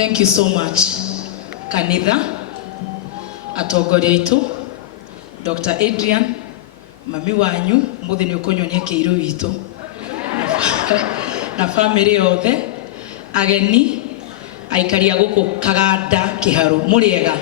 Thank you so much. Kanitha, atongoria itu, Dr. Adrian, mami wanyu, muthi ni ukonyonia kiiru itu. Na family yothe, ageni, aikari a guku Kaganda Kiharu, muriega.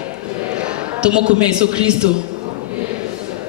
Tumukume Yesu Kristo.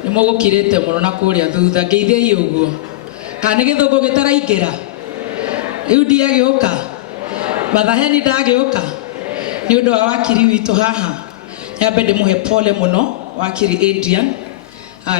Ni mugukirite muno na kuria thutha ngeithei uguo. Kana githungu gitaraingera. Riu ndiagiuka. Mathaheni ndagiuka. Ni undu wa wakiri witu haha. Nyambe ndimuhe pole muno wakiri Adrian.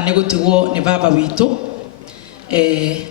Ni gutigwo ni baba witu.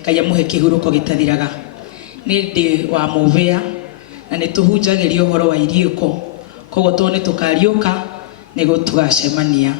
Kaya muhe kihuruko gitathiraga. Ni ndi wa muvea na ni tuhunjagiria uhoro wa iriuko. Koguo to ni tukariuka ni gutugacemania.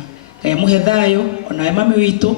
Kaya muhe thayo ona mami witu.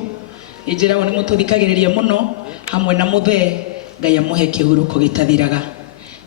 Injira ni mututhikagiriria muno hamwe na muthe. Kaya muhe kihuruko gitathiraga.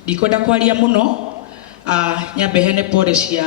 Ndikwenda kwaria muno. Nyambe hene pole cia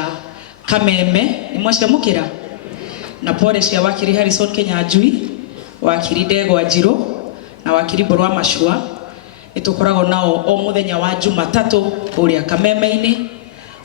Kameme ni mwacira mukira na pole cia wakiri Harrison Kenyanjui, wakiri Ndegwa Njiro na wakiri Borwa Mashua. Itukoragwo nao o muthenya wa Jumatatu uria Kameme-ini.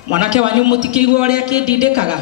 Mwanake wanyu mutikigwa uria kindindikaga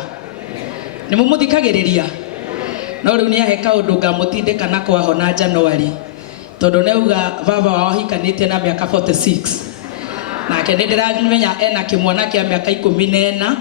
ni mumuthikagiriria no riu ni aheka undu ngamutindika na kwaho na January tondu neuga baba wao hikanite na miaka 46 nake ndiramenya ena kimwana kia miaka 14 na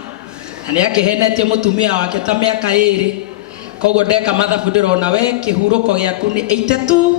ni akihenetie mutumia wake ta miaka 2 koguo ndeka mathabu ndirona we kihuruko giaku ni 82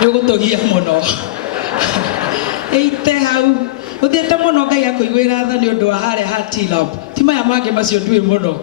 80 ni gutugia muno 80 hau uthiete muno Ngai akuigwira tha ni undu wa hare hati lab ti maya mange macio ndui muno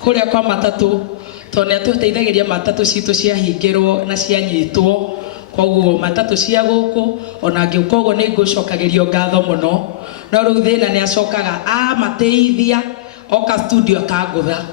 kuria kwa matatu tone atuteithagiria matatu citu ciahingirwo na cianyitwo koguo matatu cia guku ona ngiukogo ni ngucokagirio ngatho muno no riu thina ni acokaga mateithia oka studio akangutha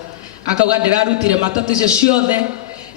akauga ndirarutire matatu icio ciothe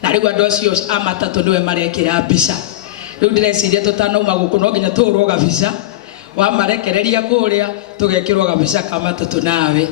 na riu andu acio matatu niwe marekira mbica riu ndireciria tutanauma guku no nginya turwo gabica wa marekereria kuria tugekirwo gabica ka matatu nawe.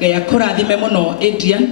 Ngai akurathime muno Adrian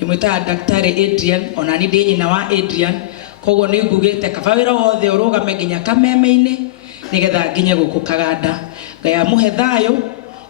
nimwita daktari Adrian ona ni ndi nyina wa Adrian koguo ni ngugite kabawira wothe urugame nginya Kameme-ini nigetha nginye guku Kaganda. Ngai amuhe thayo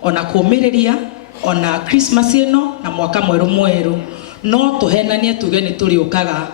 ona kumiriria ona Christmas ino na mwaka mweru no tuhenanie tuge ni turiukaga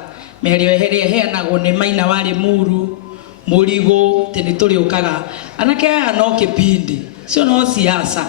merio eheria heanagwo ni Maina wari Muru Murigo teni turiukaga anake aya no kipindi cio no siasa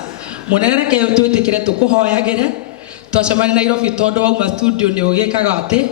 munereke twitikire tukuhoyagire twacemani Nairobi tondu wauma studio ni ugikaga ati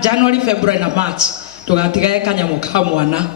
January February na March tugatigae kanyamu ka mwana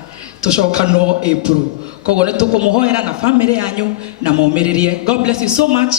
tucoka no April koguo ni tukumuhoera na family yanyu na mumiririe. God bless you so much.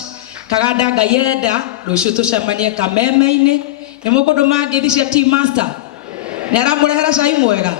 Kaganda Ngai enda rucio tucemanie Kameme-ini ni mukundu mangithi cia Tea Master ni aramurehera cai mwega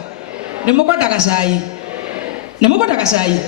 ni mukwendaga cai ni mukwendaga cai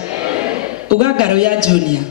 uga ngaro ya Junior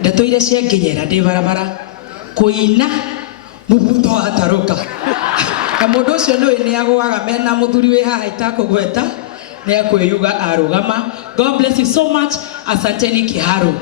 ndetoire cia nginyera ndi barabara kuina mubuto ataruka na mundu ucio ni agwaga mena muthuri wi haha itakugweta ni akwiyuga arugama. God bless you so much. Asanteni Kiharu.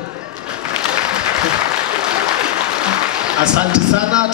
Asante sana.